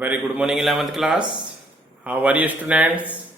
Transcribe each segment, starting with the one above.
Very good morning, 11th class. How are you, students?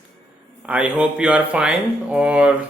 I hope you are fine, or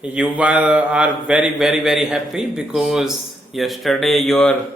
you are very happy because yesterday your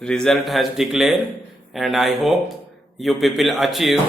result has declared, and I hope you people achieve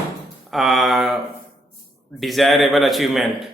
desirable achievement.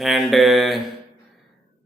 And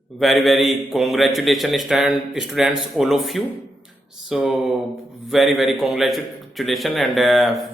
very congratulations, students, all of you. So very congratulations and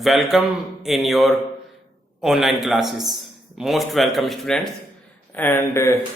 welcome in your online classes. Most welcome, students. And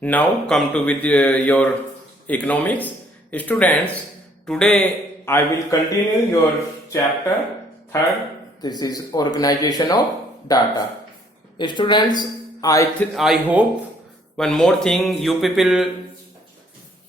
now come to with your economics, students. Today I will continue your chapter third. This is organization of data. Students, I hope one more thing, you people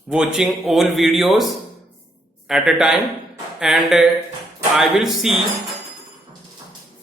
watching all videos at a time, and I will see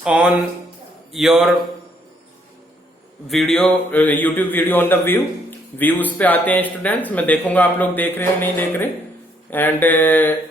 on your video YouTube video on the views पे आते हैं स्टूडेंट्स. मैं देखूंगा आप लोग देख रहे हैं नहीं देख रहे, and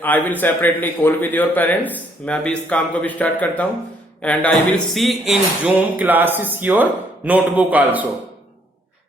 I will separately call with your parents. मैं अभी इस काम को भी स्टार्ट करता हूं, and I will see in zoom classes your notebook also.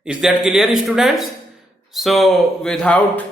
Is that clear, students? So without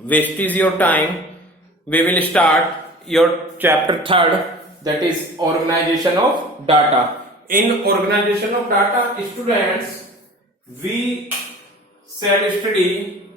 wasting your time, we will start your chapter third, that is organization of data. In organization of data, students, we shall study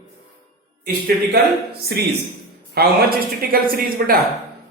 statistical series. How much statistical series, beta?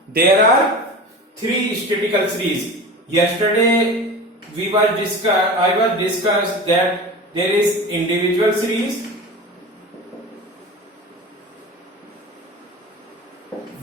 There are 3 statistical series. Yesterday I was discussed that there is individual series,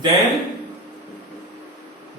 then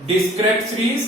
discrete series,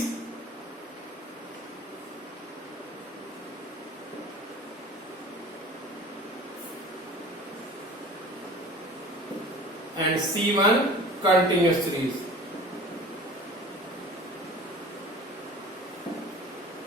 and C1 continuous series.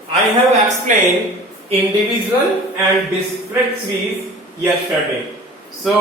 I have explained individual and discrete series yesterday. So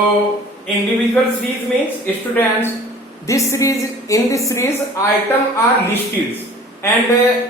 individual series means, students, in this series items are listed, and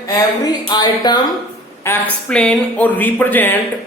every item explain or represent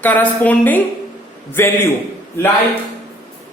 corresponding value. Like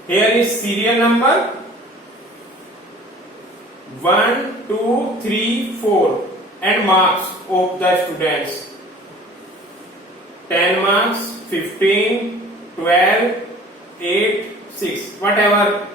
here is serial number 1, 2, 3, 4 and marks of the students. 10 marks, 15, 12, 8, 6, whatever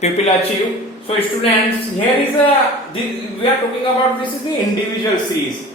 people achieve. So students, here is we are talking about, this is the individual series.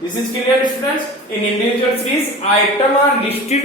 This is clear, students? In individual series item are listed.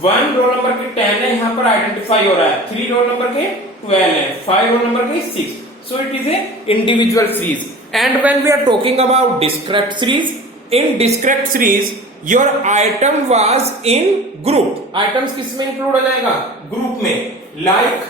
1 roll number के 10 है, यहाँ पर आइडेंटिफाई हो रहा है. 3 roll number के 12 है, 5 roll number के 6. So it is a individual series. And when we are talking about discrete series, in discrete series your item was in group. Items किस में include हो जाएगा? Group में. Like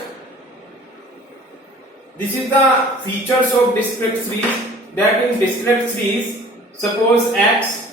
this is the features of discrete series, that in discrete series, suppose x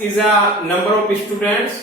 is a number of students,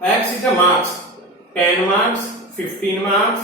x is a marks, 10 marks, 15 marks,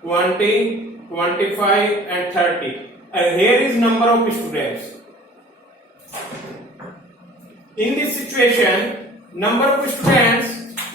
20, 25 and 30. And here is number of students. In this situation, number of students,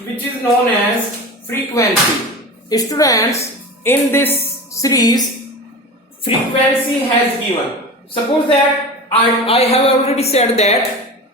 which is known as frequency. Students, in this series, frequency has given. Suppose that I have already said that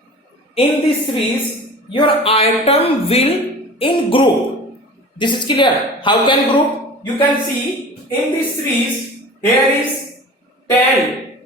in this series your item will in group. This is clear. How can group? You can see in this series here is 10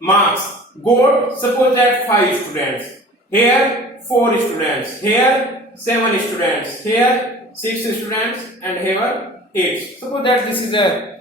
marks got, suppose that 5 students, here 4 students, here 7 students, here 6 students and here 8. Suppose that this is a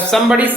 somebody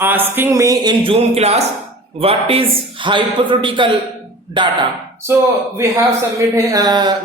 asking me in Zoom class what is hypothetical data. So we have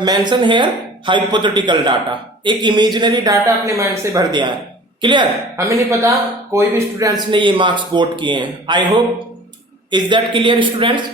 mentioned here hypothetical data. एक imaginary data अपने mind से भर दिया है. क्लियर? हमें नहीं पता, कोई भी स्टूडेंट्स ने ये मार्क्स कोट किए हैं. I hope, is that clear students?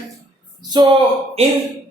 So in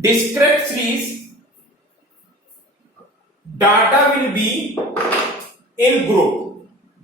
discrete series data will be in group.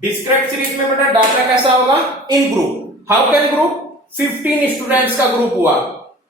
Discrete series में बेटा डाटा कैसा होगा? In group. How can group? 15 students का ग्रुप हुआ,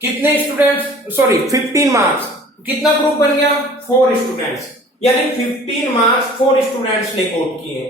कितने स्टूडेंट्स, सॉरी 15 मार्क्स, कितना ग्रुप बन गया, 4 स्टूडेंट्स, यानी 15 मार्क्स 4 स्टूडेंट्स ने कोट किए,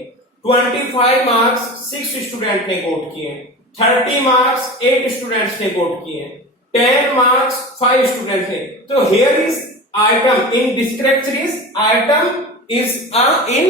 25 मार्क्स 6 स्टूडेंट ने कोट किए, 30 मार्क्स 8 स्टूडेंट्स ने कोट किए, 10 मार्क्स 5 स्टूडेंट्स ने। तो here is item in discrete series, item is in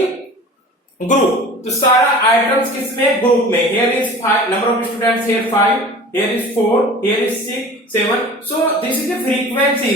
group, तो सारा आइटम्स किसमें, ग्रुप में। Here is 5 number of students, here 5, here is 4, here is 6, 7. So this is the frequency,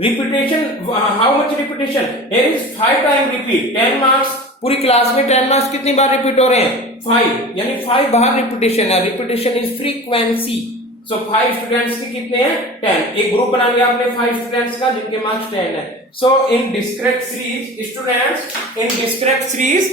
repetition, how much repetition, here is 5 time repeat, 10 marks, पूरी क्लास में 10 मार्क्स कितनी बार रिपीट हो रहे हैं, 5, यानी 5 बार रिपीटेशन है, रिपीटेशन इज फ्रीक्वेंसी। सो 5 स्टूडेंट्स के कितने हैं, 10, एक ग्रुप बना लिया आपने 5 स्टूडेंट्स का जिनके मार्क्स 10 है। So in discrete series students, in discrete series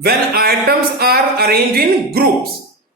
when items are arranged in groups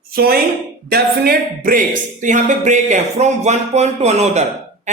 showing definite breaks, तो यहां पे break है from one point to another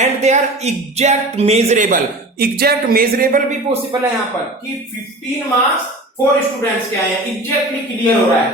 and they are exact measurable, exact measurable भी possible है यहां पर कि 15 मार्क्स 4 स्टूडेंट्स के आए हैं, एग्जैक्टली क्लियर हो रहा है,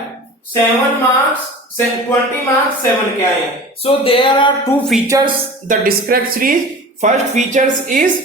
7 मार्क्स 20 मार्क्स 7 के आए हैं। so there are 2 features the discrete series, first features is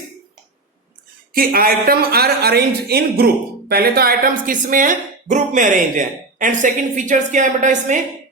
कि item are arrange in group, पहले तो आइटम्स किस में है, ग्रुप में अरेंज है, एंड सेकंड फीचर्स क्या है बेटा इसमें,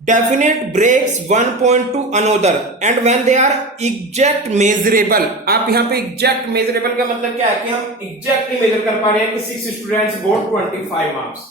definite breaks one point to another and when they are exact measurable. आप यहां पे एग्जैक्ट मेजरेबल का मतलब क्या है कि हम एग्जैक्टली मेजर कर पा रहे हैं कि 6 students got 25 marks.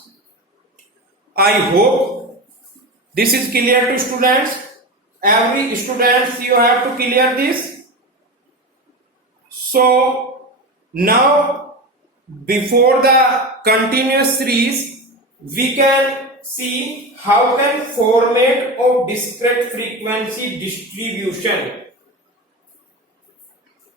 I hope this is clear to students, every students you have to clear this. So now before the continuous series we can see how can format of discrete frequency distribution,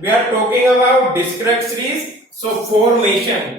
we are talking about discrete series, so formation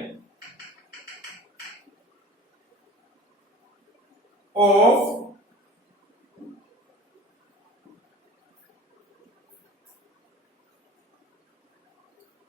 of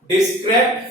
discrete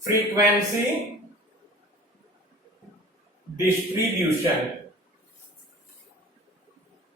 frequency distribution.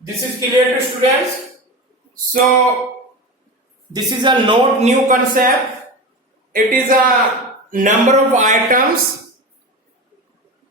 This is clear to students? So this is a not new concept, it is a number of items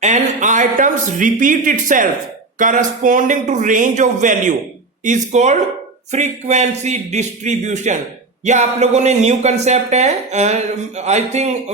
and items repeat itself corresponding to range of value is called frequency distribution. यह आप लोगों ने new concept है, I think,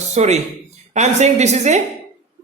sorry I am saying this is a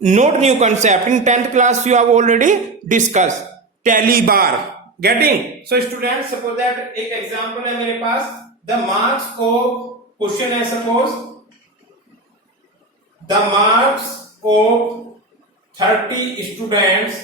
not new concept, in 10th class you have already discuss tally bar getting. So student suppose that एक एग्जांपल है मेरे पास, the marks of question है, suppose the marks of 30 students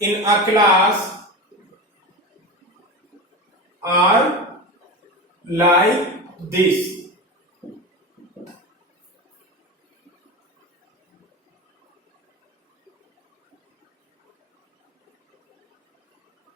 in a class are like this.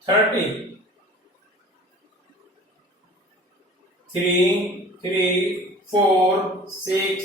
Thirty, 3, 3, 4, 6,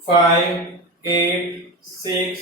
5, 8, 6,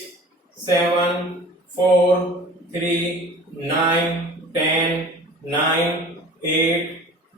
7, 4, 3, 9, 10, 9, 8,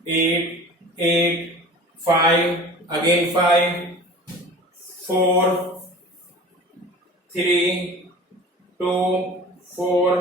8, 8, 5, again 5, 4, 3, 2, 4,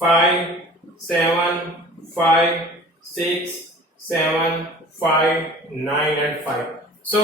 5, 7, 5, 6, 7, 5, 9 and 5. So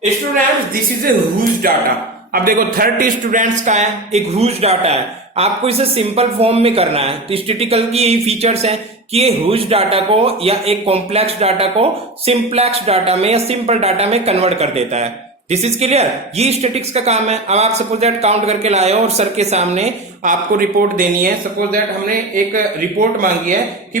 students, this is a huge data. अब देखो 30 स्टूडेंट्स का है, एक huge data है, आपको इसे सिंपल फॉर्म में करना है। तो स्टैटिस्टिकल की यही फीचर्स हैं कि ये ह्यूज डाटा को या एक कॉम्प्लेक्स डाटा को सिंप्लेक्स डाटा में या सिंपल डाटा में कन्वर्ट कर देता है। दिस इज क्लियर, ये स्टैटिस्टिक्स का काम है। अब आप सपोज दैट काउंट करके लाए हो और सर के सामने आपको रिपोर्ट देनी है। सपोज दैट हमने एक रिपोर्ट मांगी है कि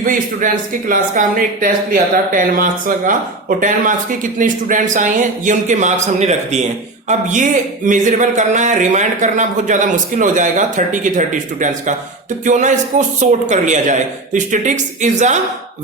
भाई स्टूडेंट्स की क्लास का हमने एक टेस्ट लिया था 10 मार्क्स का, और 10 मार्क्स के कितने स्टूडेंट्स आए हैं, ये उनके मार्क्स हमने रख दिए हैं। अब ये मेजरेबल करना है, रिमाइंड करना बहुत ज्यादा मुश्किल हो जाएगा 30 की 30 स्टूडेंट्स का, तो क्यों ना इसको सॉर्ट कर लिया जाए। तो statics is a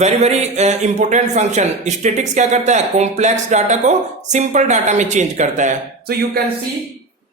very very important function. Statics क्या करता है, कॉम्प्लेक्स डाटा को सिंपल डाटा में चेंज करता है। So you can see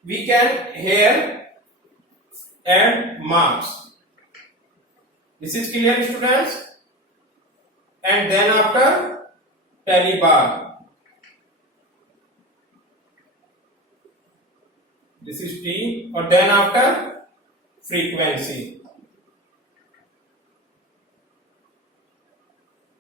we can here add marks, this is clear students, and then after tally bar, this is T, or then after frequency,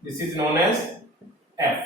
this is known as F.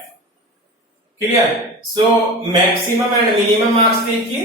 Clear? So maximum and minimum marks देखिए,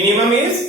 minimum is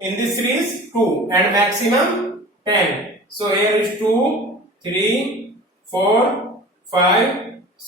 in this series 2 and maximum 10. So here is 2, 3, 4, 5,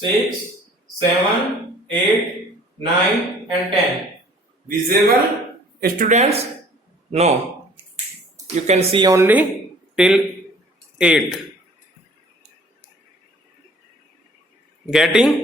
6, 7, 8, 9 and 10. Visible students? No. You can see only till 8. Getting?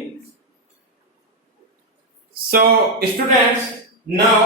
So students, now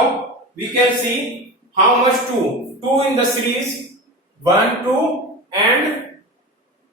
we can see how much 2. 2 in the series 1, 2 and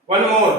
one more.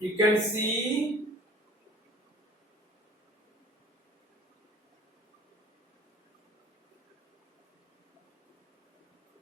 You can see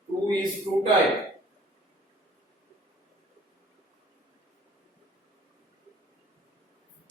2 is 2 type.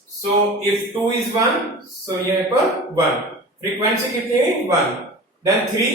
So if 2 is 1, so यहाँ पर 1. Frequency कितनी है 1. Then 3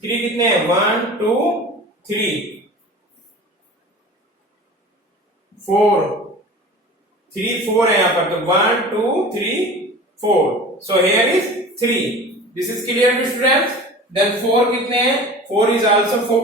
कितने हैं 1, 2, 3, 4. 3, 4 है यहाँ पर, तो 1, 2, 3, 4. So here is 3. This is clear students? Then 4 कितने हैं? 4 is also 4.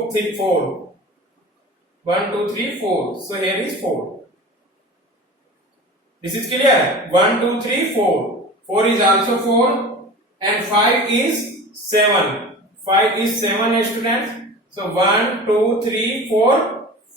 1, 2, 3, 4. So here is 4. This is clear? 1, 2, 3, 4. 4 is also 4 and 5 is 7. 5 is 7 students. So 1, 2, 3, 4,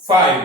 5.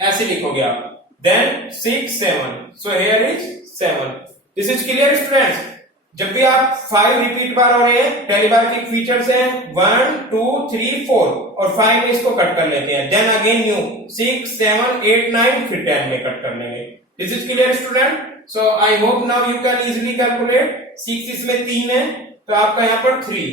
ऐसे लिखोगे आप. Then 6, 7. So here is 7. This is clear students? जब भी आप 5 रिपीट बार हो रहे हैं, पहली बार के फीचर्स हैं 1, 2, 3, 4 और 5 में इसको कट कर लेते हैं, देन अगेन न्यू 6, 7, 8, 9 फिर 10 में कट कर लेंगे। This is clear student? So I hope now you can easily calculate. 6 इसमें 3 है तो आपका यहाँ पर 3,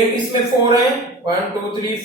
8 इसमें 4 है, 1, 2, 3,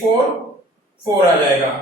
4 आ जाएगा।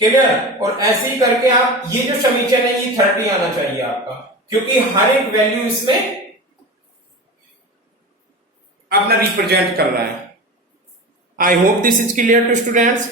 क्लियर? और ऐसे ही करके आप ये जो समीकरण है ये 30 आना चाहिए आपका, क्योंकि हर एक वैल्यू इसमें अपना रिप्रेजेंट कर रहा है। I hope this is clear to students.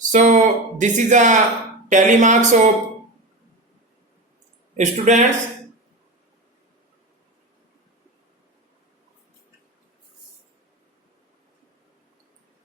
So this is a tally marks of students.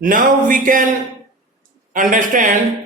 Now we can understand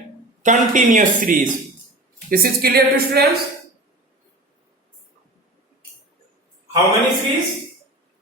continuous series. This is clear to students? How many series?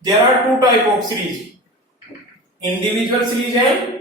There are 2 type of series, individual series and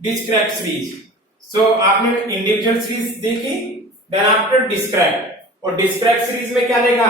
discrete series. So आपने individual series देखी, then after discrete, और discrete series में क्या देखा?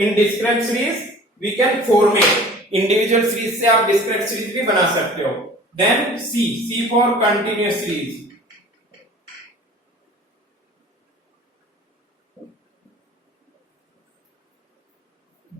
In discrete series we can formate, individual series से आप discrete series भी बना सकते हो। Then C for continuous series.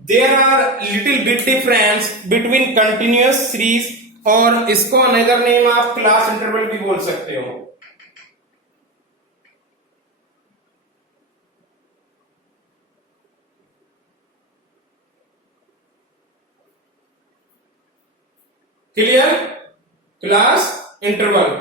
There are little bit difference between continuous series और इसको अनदर नेम आप क्लास इंटरवल भी बोल सकते हो। Clear? Class interval.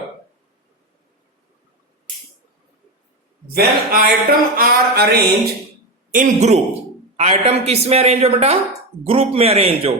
When item are arranged in group, item किस में अरेंज हो बेटा? ग्रुप में अरेंज हो।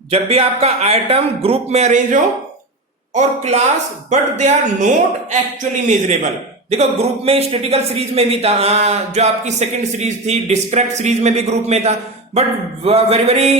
जब भी आपका आइटम ग्रुप में अरेंज हो और class but they are not actually measurable. देखो ग्रुप में स्टैटिकल सीरीज में भी था, जो आपकी सेकंड सीरीज थी डिस्क्रीट सीरीज में भी ग्रुप में था, but very very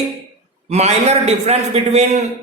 minor difference between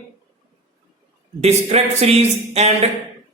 discrete series and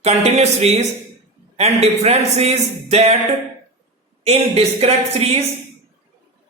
continuous series, and difference is that in discrete series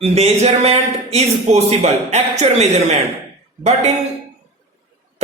measurement is possible, actual measurement, but in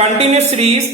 continuous series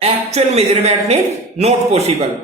actual measurement is not possible.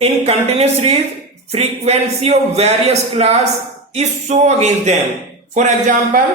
In continuous series, frequency of various class is so against them. For example,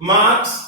marks,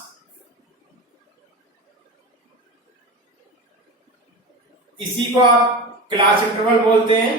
इसी को आप class interval बोलते हैं.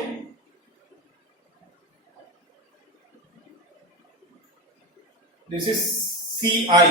This is CI,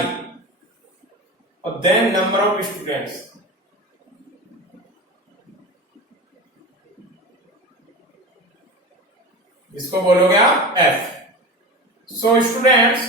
और then number of students. इसको बोलोगे आप F. So students,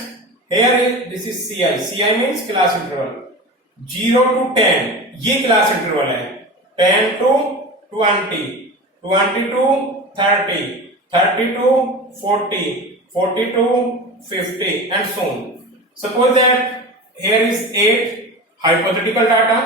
here is this is CI. CI means class interval. 0 to 10 ये क्लास इंटरवल है. 10 to 20, 20 to 30, 30 to 40, 40 to 50, and so on. Suppose that here is 8 hypothetical data,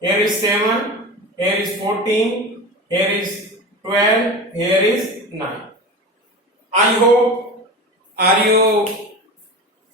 here is 7, here is 14, here is 12, here is 9. I hope are you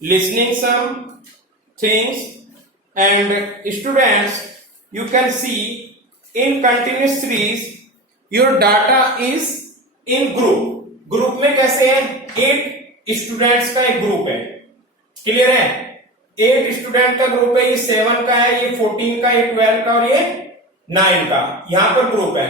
listening some things? And students, you can see in continuous series your data is in group. Group में कैसे है? 8 students का एक ग्रुप है. क्लियर है? 8 स्टूडेंट का group है. ये 7 का है, ये 14 का, ये 12 का और ये 9 का. यहां पर ग्रुप है.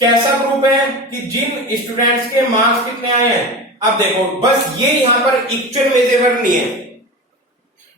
कैसा ग्रुप है कि जिन स्टूडेंट्स के मार्क्स कितने आए हैं. अब देखो, बस ये यहां पर एक्चुअल मेजरेबल नहीं है.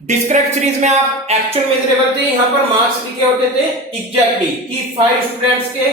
डिस्क्रेट सीरीज में आप एक्चुअल मेजरेबल थे. यहां पर मार्क्स लिखे होते थे एग्जैक्टली कि 5 स्टूडेंट्स के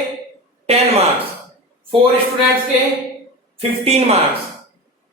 10 मार्क्स, 4 स्टूडेंट्स के 15 मार्क्स,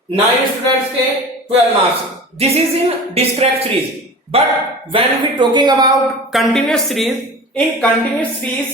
9 स्टूडेंट्स के 12 marks. This is in discrete series. But when we talking about continuous series, in continuous series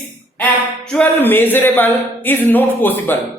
actual measurable is not possible.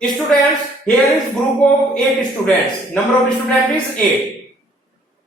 Students, here is group of 8 students. Number of students is 8.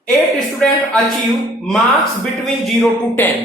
8 students achieve marks between 0 to 10.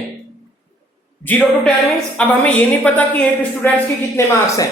0 to 10 means अब हमें ये नहीं पता कि 8 students के कितने मार्क्स हैं.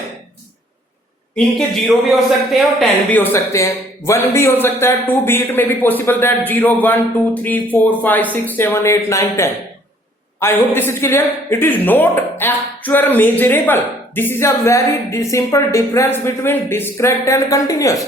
इनके 0 भी हो सकते हैं और 10 भी हो सकते हैं. 1 भी हो सकता है. 2 भी. It may be possible that 0, 1, 2, 3, 4, 5, 6, 7, 8, 9, 10. I hope this is clear. It is not actual measurable. This is a very simple difference between discrete and continuous.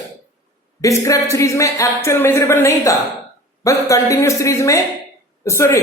Discrete series में एक्चुअल मेजरेबल नहीं था, बस कंटिन्यूस सीरीज में, सॉरी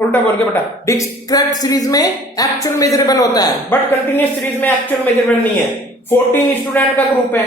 उल्टा बोल के बेटा, discrete series में एक्चुअल मेजरेबल होता है बट कंटिन्यूस सीरीज में एक्चुअल मेजरेबल नहीं है. 14 स्टूडेंट का ग्रुप है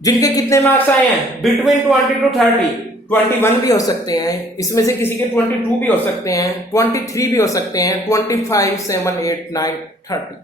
जिनके कितने मार्क्स आए हैं बिटवीन 20 टू 30. 21 भी हो सकते हैं, इसमें से किसी के 22 भी हो सकते हैं, 23 भी हो सकते हैं, 25, 7, 8, 9, 30.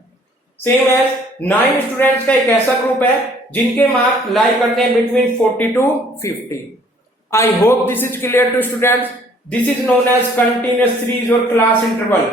सेम एज 9 स्टूडेंट्स का एक ऐसा ग्रुप है जिनके मार्क लाई करते हैं between 40 to 50. I hope this is clear to students. This is known as continuous series और class interval.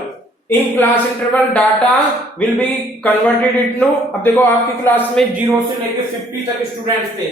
In class interval data will be converted into, अब देखो आपकी क्लास में 0 से लेकर 50 तक स्टूडेंट्स थे,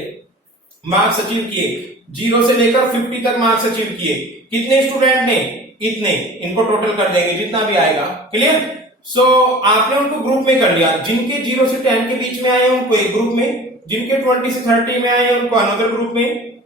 मार्क्स अचीव किए. 0 से लेकर 50 तक मार्क्स अचीव किए. कितने स्टूडेंट ने? इतने. इनको टोटल कर देंगे जितना भी आएगा. क्लियर? सो आपने उनको ग्रुप में कर लिया. जिनके 0 से 10 के बीच में आए उनको एक ग्रुप में, जिनके 20 से 30 में आए उनको अनदर ग्रुप में,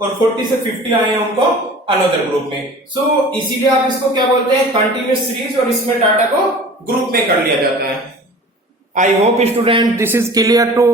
और 40 से 50 आए हैं उनको अनदर ग्रुप में. सो इसीलिए आप इसको क्या बोलते हैं? Continuous series. और इसमें डाटा को ग्रुप में कर लिया जाता है. I hope student this is clear to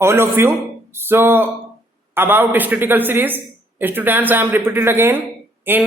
all of you. So about statistical series, students, I am repeated again. In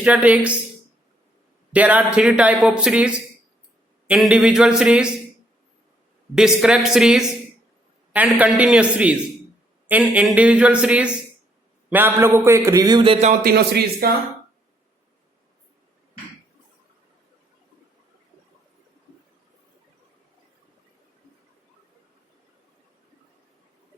statistics there are 3 type of series: individual series, discrete series and continuous series. in individual series मैं आप लोगों को एक रिव्यू देता हूं तीनों सीरीज का.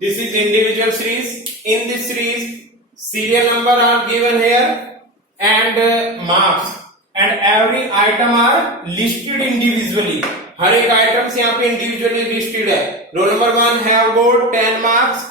This is individual series. In this series, serial number are given here and marks, and every item are listed individually. हर एक आइटम्स यहाँ पे इंडिविजुअली लिस्टेड है. Roll number 1 have got 10 marks,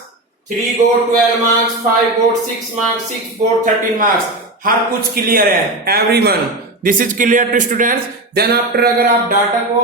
3 got 12 marks, 5 got 6 marks, 6 got 13 marks. हर कुछ clear है, everyone. This is clear to students. Then after अगर आप डाटा को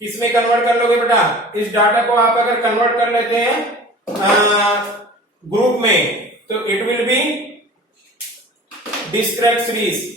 किसमें कन्वर्ट कर लोगे बेटा, इस डाटा को आप अगर कन्वर्ट कर लेते हैं ग्रुप में, तो it will be discrete series.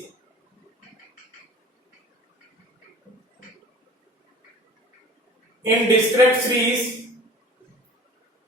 In discrete series,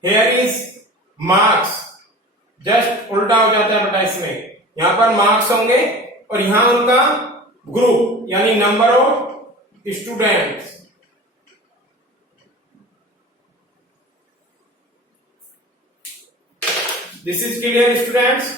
here is marks. Just उल्टा हो जाता है बेटा इसमें. यहां पर मार्क्स होंगे और यहां उनका ग्रुप यानी number of students. This is clear, students.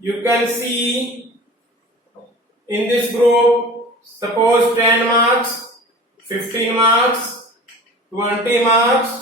You can see in this group, suppose 10 marks, 15 marks, 20 marks,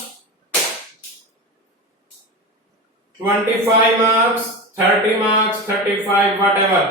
25 marks, 30 marks, 35, whatever.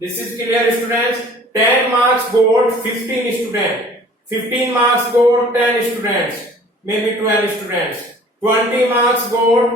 This is clear, students. 10 marks got 15 students. 15 marks got 10 students. Maybe 12 students. 20 marks got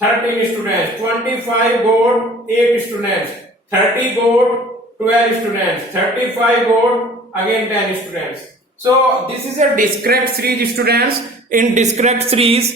13 students. 25 got 8 students. 30 got 12 students, 35 got again 10 students. So this is a discrete series, students. In discrete series,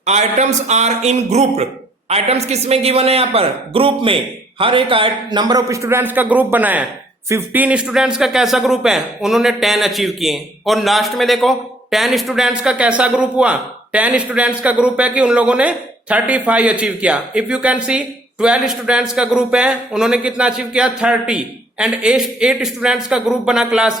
items are in group. Items किसमें गिवन है यहाँ पर? ग्रुप में. हर एक number of students का ग्रुप बनाया है. 15 students का कैसा ग्रुप है? उन्होंने 10 अचीव किए. और लास्ट में देखो 10 स्टूडेंट्स का कैसा ग्रुप हुआ? 10 स्टूडेंट्स का ग्रुप है कि उन लोगों ने 35 अचीव किया. If you can see 12 students का ग्रुप है, उन्होंने कितना अचीव किया? 30. एंड 8 स्टूडेंट्स का ग्रुप बना क्लास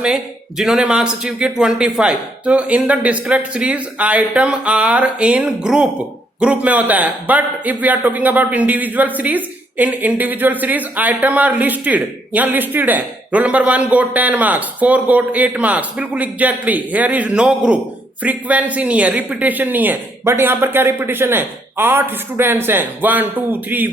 में जिन्होंने मार्क्स अचीव किए 25. तो in the discrete series item are in group में होता है. But if we are talking about individual series, in individual series item are listed. यहां लिस्टेड है. Roll number 1 got 10 marks, 4 got 8 मार्क्स. बिल्कुल exactly. Here is no group. Frequency नहीं है, रिपीटेशन नहीं है. बट यहां पर क्या रिपीटेशन है? 8 स्टूडेंट्स हैं. 1 2 3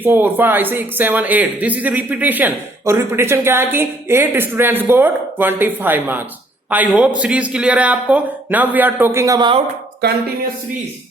4 5 6 7 8. This is repetition. और रिपीटेशन क्या है कि 8 students got 25 marks. I hope series clear है आपको. Now we are talking about continuous series.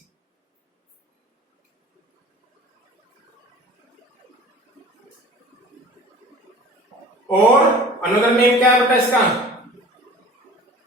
और अनदर नेम क्या है बेटा इसका?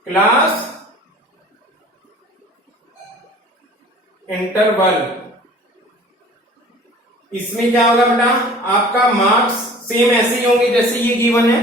Class interval. इसमें क्या होगा बेटा? आपका मार्क्स सेम ऐसे ही होंगे जैसे ये गिवन है,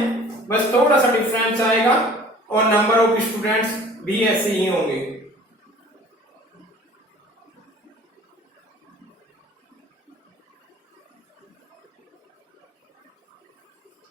बस थोड़ा सा डिफरेंस आएगा. और नंबर ऑफ स्टूडेंट्स भी ऐसे ही होंगे.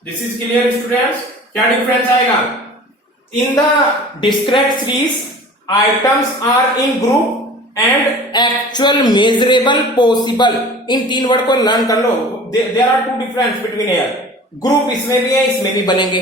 This is clear students. क्या डिफरेंस आएगा? In the discrete series items are in group and actual measurable possible. In 3 word को लर्न कर लो. There are 2 difference between here. Group इसमें भी है, इसमें भी बनेंगे.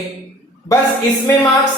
बस इसमें मार्क्स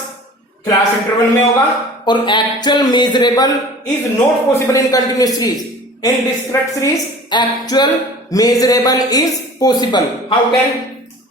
क्लास इंटरवल में होगा और actual measurable is not possible in continuous series. In discrete series actual measurable is possible. How can?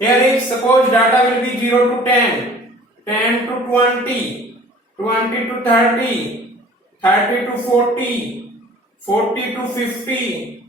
Here is suppose data will be 0 to 10, 10 to 20, 20 to 30, 30 to 40, 40 to 50,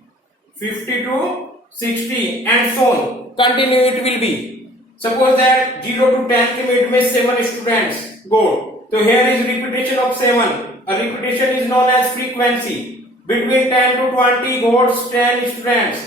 50 to 60 and so on. Continue it will be. Suppose that 0 to 10 के मिड में 7 students go. So here is repetition of 7. A repetition is known as frequency. Between 10 to 20 goes 10 students.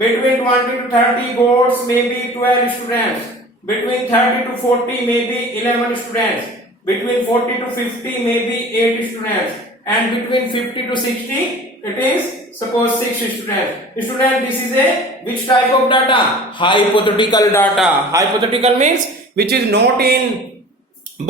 Between 20 to 30 goes maybe 12 students. Between 30 to 40 maybe 11 students. Between 40 to 50 maybe 8 students. And between 50 to 60 it is suppose 6 students. Student, this is a which type of data? Hypothetical data. Hypothetical means which is not in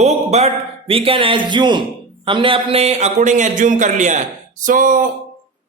book but we can assume. हमने अपने according assume कर लिया है. So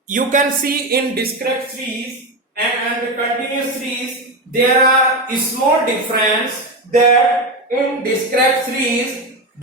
you can see in discrete series and continuous series there are small difference that in discrete series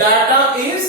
data is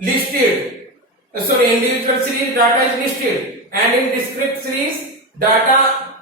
listed. Sorry, individual series data is listed, and in discrete series data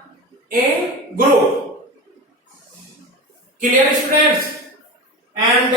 in group. Clear, students? And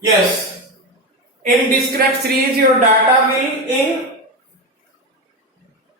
yes, in discrete series your data will in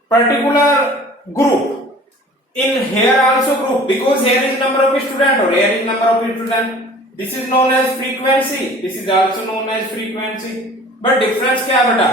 particular group. In here also group, because here is number of student or here is number of student. This is known as frequency. This is also known as frequency. But difference क्या है बेटा?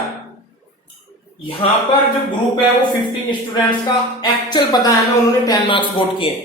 यहाँ पर जो ग्रुप है वो 15 students का एक्चुअल पता है, हमें उन्होंने 10 मार्क्स वोट किए.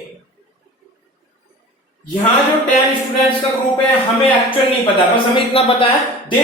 यहाँ जो 10 स्टूडेंट्स का ग्रुप है हमें एक्चुअल नहीं पता, बस हमें इतना पता है दे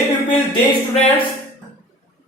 स्टूडेंट्स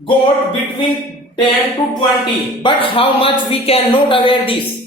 got between 10 to 20, but how much we cannot aware this.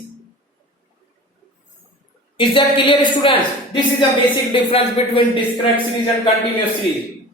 Is that clear, students? This is a basic difference between discrete series and continuous series.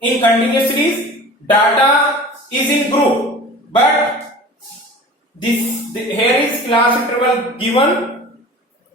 In continuous series, data is in group, but here is class interval given,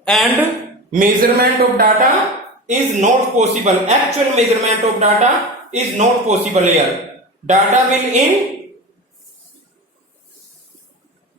and measurement of data is not possible. Actual measurement of data is not possible here. Data will in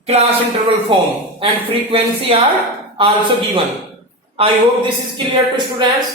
class interval form, and frequency are also given. I hope this is clear to students.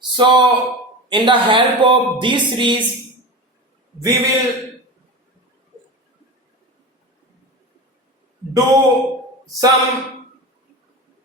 So in the help of this series we will do some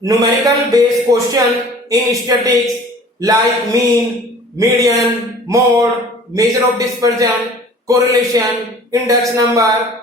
numerical based question in statistics like mean, median, mode, measure of dispersion, correlation, index number,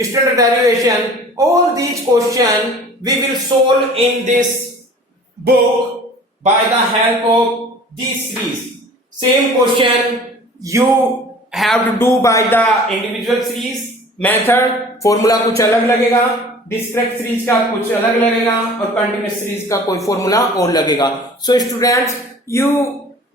standard deviation. All these questions we will solve in this book by the help of this series. Same question you have to do by the individual series method. Formula कुछ अलग लगेगा, discrete series का कुछ अलग लगेगा और continuous series का कोई फॉर्मूला और लगेगा. So students, you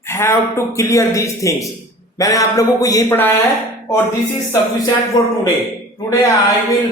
have to clear these things. मैंने आप लोगों को ये पढ़ाया है और this is sufficient for today. Today I will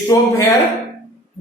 stop here.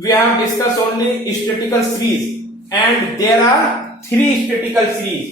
We have discuss only statical series and there are 3 statistical series.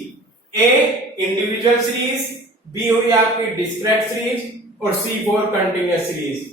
A individual series, B हुई आपकी discrete series और C for continuous series.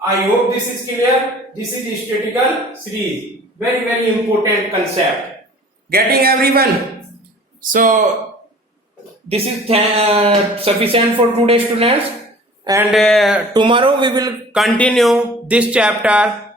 I hope this is clear. This is statistical series. Very important concept. Getting everyone? So this is sufficient for today, students, and tomorrow we will continue this chapter,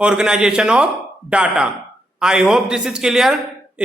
organization of data. I hope this is clear.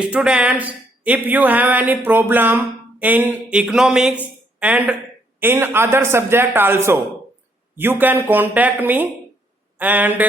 Students, if you have any problem in economics and in other subject also, you can contact me, and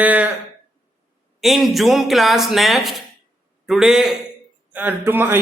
in Zoom class next,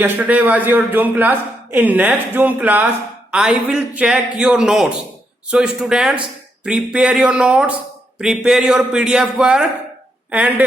yesterday was your Zoom class. In next Zoom class, I will check your notes. So students, prepare your notes, prepare your PDF work, and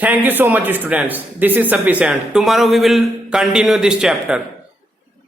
thank you so much, students. This is sufficient. Tomorrow we will continue this chapter.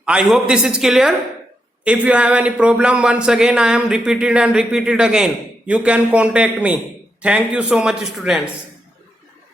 I hope this is clear. If you have any problem, once again I am repeated again. You can contact me. Thank you so much, students.